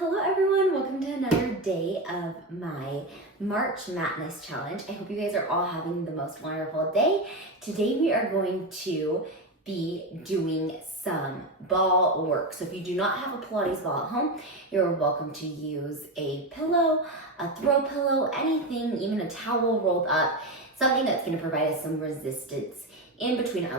Hello everyone, welcome to another day of my March Madness Challenge. I hope you guys are all having the most wonderful day. Today we are going to be doing some ball work. So if you do not have a Pilates ball at home, you're welcome to use a pillow, a throw pillow, anything, even a towel rolled up, something that's going to provide us some resistance in between our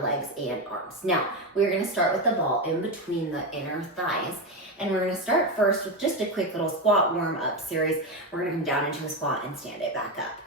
legs and arms. Now, we're gonna start with the ball in between the inner thighs. And we're gonna start first with just a quick little squat warm up series. We're gonna come down into a squat and stand it back up.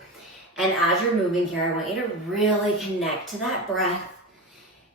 And as you're moving here, I want you to really connect to that breath,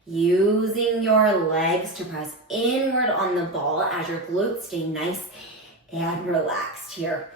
using your legs to press inward on the ball as your glutes stay nice and relaxed here.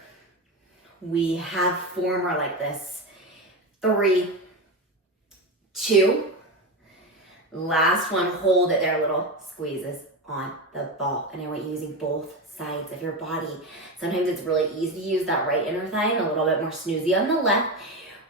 We have 4 more like this. 3, 2, last one, hold it there, little squeezes on the ball. And I want you using both sides of your body. Sometimes it's really easy to use that right inner thigh and a little bit more snoozy on the left,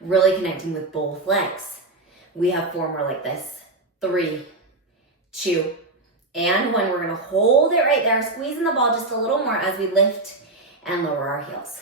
really connecting with both legs. We have 4 more like this. 3, 2, and 1. We're gonna hold it right there, squeezing the ball just a little more as we lift and lower our heels.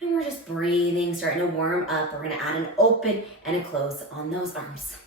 And we're just breathing, starting to warm up. We're gonna add an open and a close on those arms.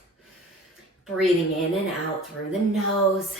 Breathing in and out through the nose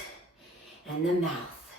and the mouth.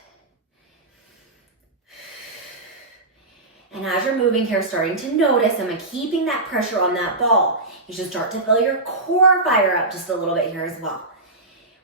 And as you're moving here, starting to notice, am I keeping that pressure on that ball? You should start to feel your core fire up just a little bit here as well.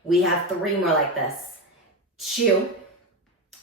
We have 3 more like this. 2,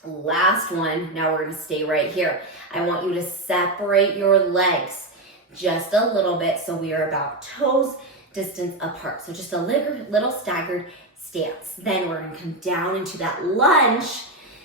last one. Now we're gonna stay right here. I want you to separate your legs just a little bit so we are about toes distance apart. So just a little staggered stance. Then we're gonna come down into that lunge,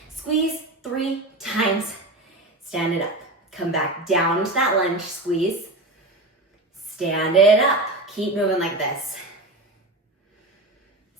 squeeze 3 times, stand it up. Come back down into that lunge, squeeze, stand it up. Keep moving like this.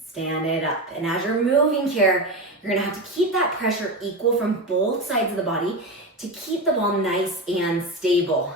Stand it up. And as you're moving here, you're gonna have to keep that pressure equal from both sides of the body to keep the ball nice and stable.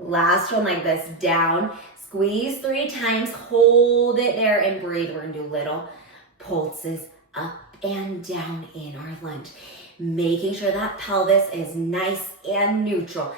Last one like this, down, squeeze 3 times, hold it there and breathe. We're gonna do little pulses up and down in our lunge, making sure that pelvis is nice and neutral.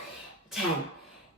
10,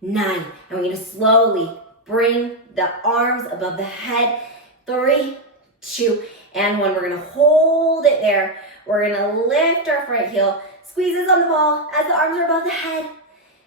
9, and we're gonna slowly bring the arms above the head. 3, 2, and 1. We're gonna hold it there. We're gonna lift our front heel, squeezes on the ball as the arms are above the head,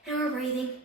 and we're breathing.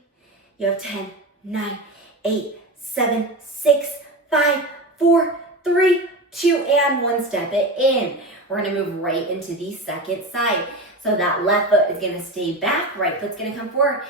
You have 10, 9, 8, 7, 6, 5, 4, 3, 2, and 1. Step it in. We're gonna move right into the second side. So that left foot is gonna stay back, right foot's gonna come forward.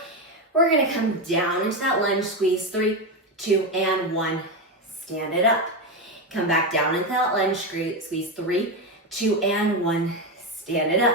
We're gonna come down into that lunge, squeeze 3, 2, and 1. Stand it up. Come back down into that lunge, squeeze 3, 2, and 1. Stand it up.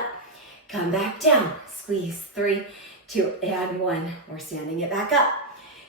Come back down, squeeze 3, 2, and 1. We're standing it back up.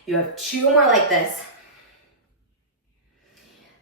You have 2 more like this.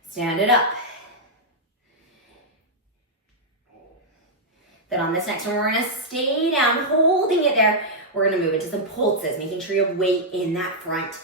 Stand it up. Then on this next one, we're gonna stay down, holding it there. We're gonna move into some pulses, making sure you have weight in that front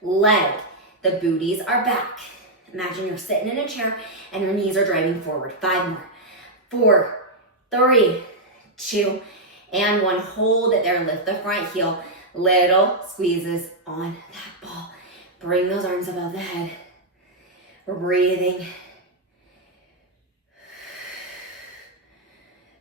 leg. The booties are back. Imagine you're sitting in a chair and your knees are driving forward. 5 more. 4, 3, 2, and 1. Hold it there, lift the front heel. Little squeezes on that ball. Bring those arms above the head. We're breathing.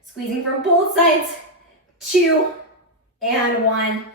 Squeezing from both sides. 2, and 1.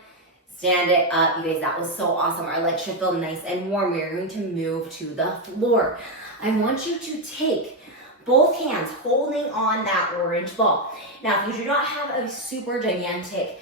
Stand it up. You guys, that was so awesome. Our legs should feel nice and warm. We are going to move to the floor. I want you to take both hands holding on that orange ball. Now, if you do not have a super gigantic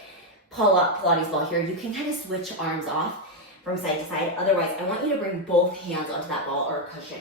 pull-up Pilates ball here, you can kind of switch arms off from side to side. Otherwise, I want you to bring both hands onto that ball or cushion.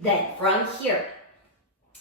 Then from here,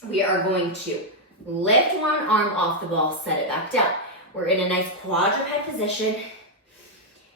we are going to lift one arm off the ball, set it back down. We're in a nice quadruped position,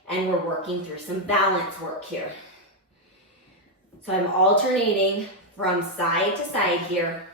and we're working through some balance work here. So I'm alternating from side to side here.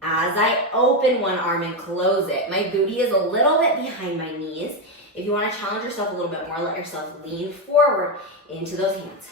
As I open one arm and close it, my booty is a little bit behind my knees, If you want to challenge yourself a little bit more, let yourself lean forward into those hands.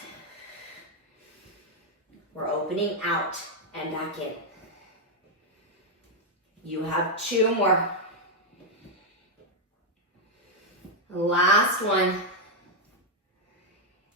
We're opening out and back in. You have 2 more. Last one.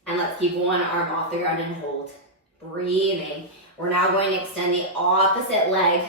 And let's keep one arm off the ground and hold. Breathing. We're now going to extend the opposite leg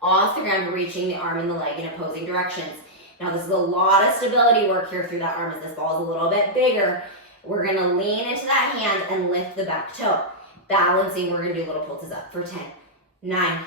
off the ground, reaching the arm and the leg in opposing directions. Now this is a lot of stability work here through that arm as this ball is a little bit bigger. We're gonna lean into that hand and lift the back toe. Balancing, we're gonna do little pulses up for 10, 9,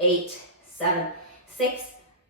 8, 7, 6,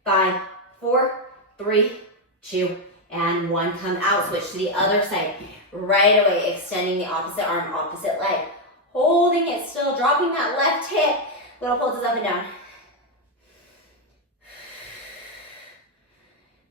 5, 4, 3, 2, and 1. Come out, switch to the other side. Right away, extending the opposite arm, opposite leg. Holding it still, dropping that left hip. Little pulses up and down.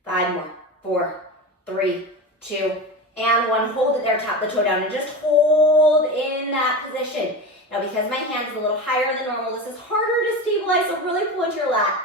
5 more, 4, 3, 2, and 1. Hold it there, tap the toe down, and just hold in that position. Now, because my hand is a little higher than normal, this is harder to stabilize, so really pull into your lat.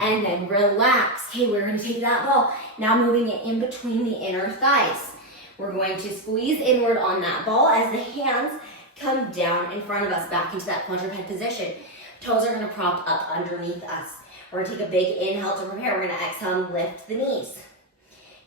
And then relax. Okay, we're gonna take that ball, now moving it in between the inner thighs. We're going to squeeze inward on that ball as the hands come down in front of us, back into that quadruped position. Toes are gonna prop up underneath us. We're gonna take a big inhale to prepare. We're gonna exhale and lift the knees.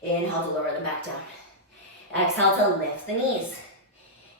Inhale to lower them back down. Exhale to lift the knees.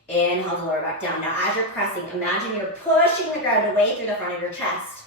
Inhale to lower back down. Now as you're pressing, imagine you're pushing the ground away through the front of your chest.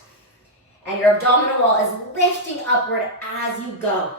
And your abdominal wall is lifting upward as you go.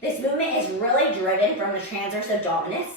This movement is really driven from the transverse abdominis,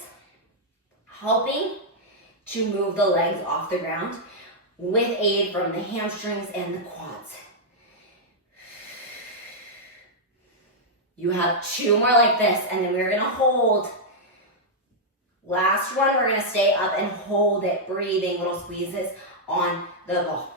helping to move the legs off the ground with aid from the hamstrings and the quads. You have 2 more like this, and then we're gonna hold. Last one, we're gonna stay up and hold it, breathing, little squeezes on the ball.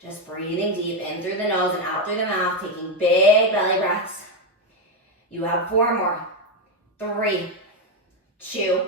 Just breathing deep in through the nose and out through the mouth, taking big belly breaths. You have 4 more. 3, 2,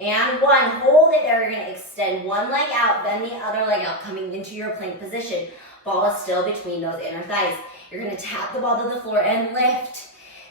and 1. Hold it there. You're going to extend one leg out, then the other leg out, coming into your plank position. Ball is still between those inner thighs. You're going to tap the ball to the floor and lift.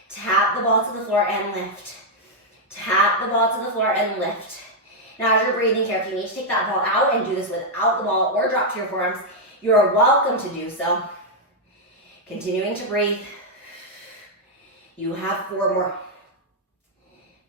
Tap the ball to the floor and lift. Tap the ball to the floor and lift. Now as you're breathing here, if you need to take that ball out and do this without the ball or drop to your forearms, you are welcome to do so. Continuing to breathe. You have 4 more.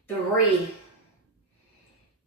3,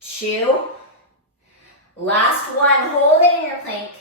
2, last one. Hold it in your plank.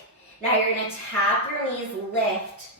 Now you're gonna tap your knees, lift,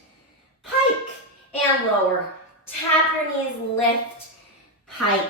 pike, and lower. Tap your knees, lift, pike,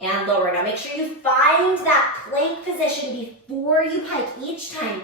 and lower. Now make sure you find that plank position before you pike each time.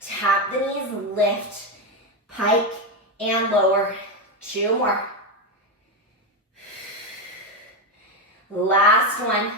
Tap the knees, lift, pike, and lower. 2 more. Last one.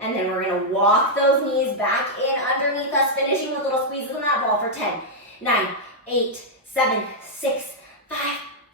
And then we're gonna walk those knees back in underneath us, finishing with little squeezes on that ball for 10, 9, 8, 7, 6, 5,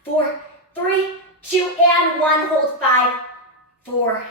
4, 3, 2, and 1. Hold 5, 4,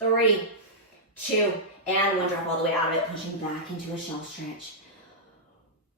3, 2, and 1. Drop all the way out of it, pushing back into a shell stretch.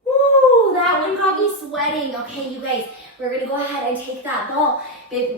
Woo, that one got me sweating. Okay, you guys, we're gonna go ahead and take that ball,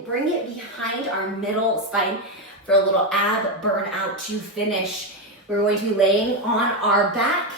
bring it behind our middle spine for a little ab burnout to finish. We're going to be laying on our back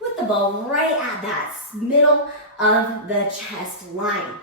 with the ball right at that middle of the chest line.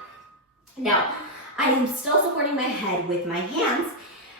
Now, I am still supporting my head with my hands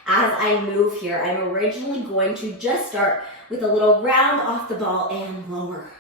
as I move here. I'm originally going to just start with a little round off the ball and lower.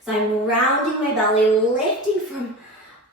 So I'm rounding my belly, lifting from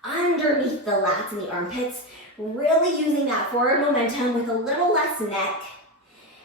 underneath the lats and the armpits, really using that forward momentum with a little less neck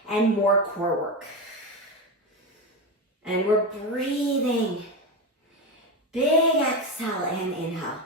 and more core work. And we're breathing. Big exhale and inhale.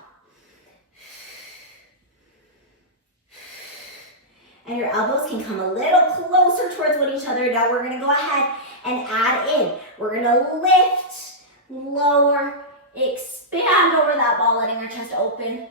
And your elbows can come a little closer towards one each other. Now we're gonna go ahead and add in. We're gonna lift, lower, expand over that ball, letting our chest open.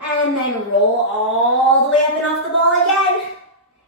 And then roll all the way up and off the ball again.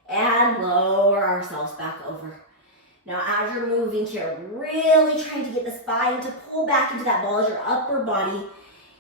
And lower ourselves back over. Now as you're moving here, really trying to get the spine to pull back into that ball as your upper body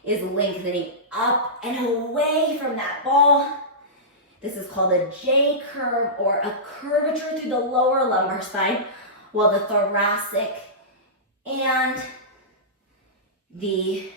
is lengthening up and away from that ball. This is called a J curve, or a curvature through the lower lumbar spine, while the thoracic and the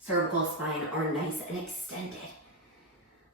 cervical spine are nice and extended.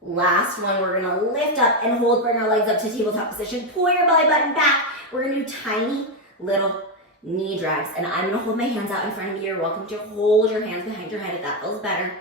Last one, we're gonna lift up and hold, bring our legs up to tabletop position, pull your belly button back. We're gonna do tiny little knee drags, and I'm gonna hold my hands out in front of you. You're welcome to hold your hands behind your head if that feels better.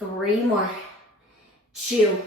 3 more, 2.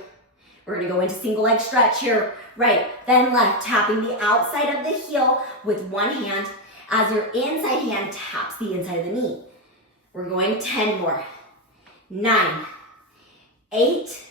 We're gonna go into single leg stretch here. Right, then left, tapping the outside of the heel with one hand as your inside hand taps the inside of the knee. We're going 10 more. 9, 8,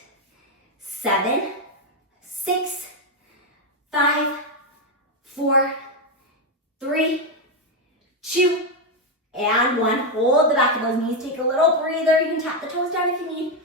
7, 6, 5, 4, 3, 2, and 1. Hold the back of those knees. Take a little breather. You can tap the toes down if you need.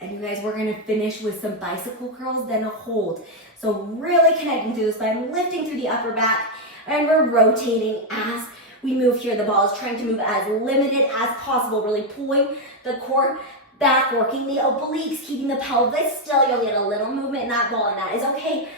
And you guys, we're gonna finish with some bicycle curls, then a hold. So really connecting through the spine, lifting through the upper back, and we're rotating as we move here. The ball is trying to move as limited as possible, really pulling the core back, working the obliques, keeping the pelvis still. You'll get a little movement in that ball, and that is okay.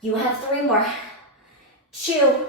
You have 3 more. 2.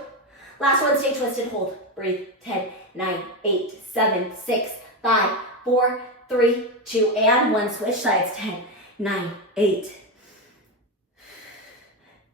Last one, stay twisted, hold. Breathe. 10, 9, 8, 7, 6, 5, 4, 3, 2, and 1. Switch sides. 10, 9, 8,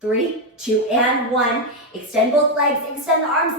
3, 2, and 1. Extend both legs, extend the arms,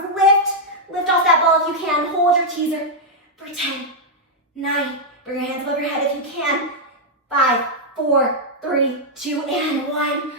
lift off that ball if you can. Hold your teaser for 10, 9, bring your hands above your head if you can. 5, 4, 3, 2, and 1. Woo!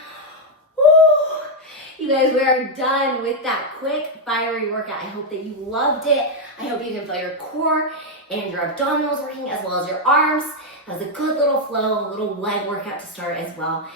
You guys, we are done with that quick, fiery workout. I hope that you loved it. I hope you can feel your core and your abdominals working as well as your arms. That was a good little flow, a little leg workout to start as well.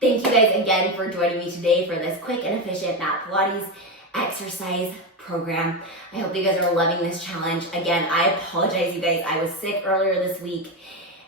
Thank you guys again for joining me today for this quick and efficient mat Pilates exercise program. I hope you guys are loving this challenge. Again, I apologize, you guys. I was sick earlier this week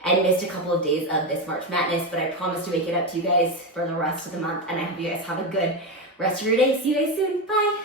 and missed a couple of days of this March Madness, but I promise to make it up to you guys for the rest of the month, and I hope you guys have a good rest of your day. See you guys soon. Bye.